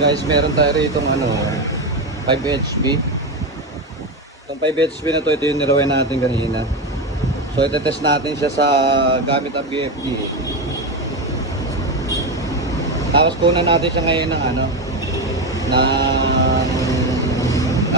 Guys, meron tayo rito ano, 5 HP. Itong 5 HP na to, ito yung nirawin natin kanina. So itetest natin siya sa gamit ang BFD. Tapos kunan natin siya ngayon ng ano, ng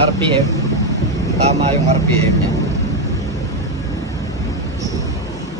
RPM. Tama yung RPM niya.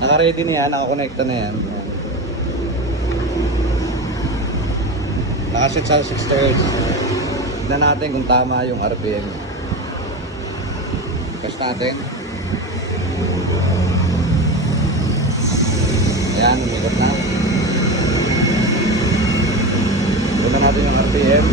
Naka-ready na yan, nakakonekta na yan. Nakaset sa 60 Hz. Tignan natin kung tama yung RPM. Test natin. Ayan, umikot na. Tignan natin yung RPM.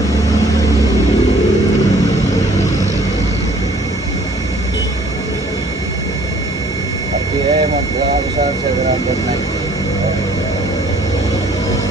RPM of 1,790.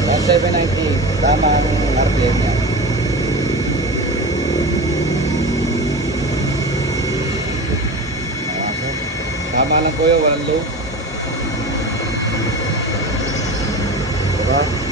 At 790, tama ang RPM niya. Tama lang po yun, walang low. Diba?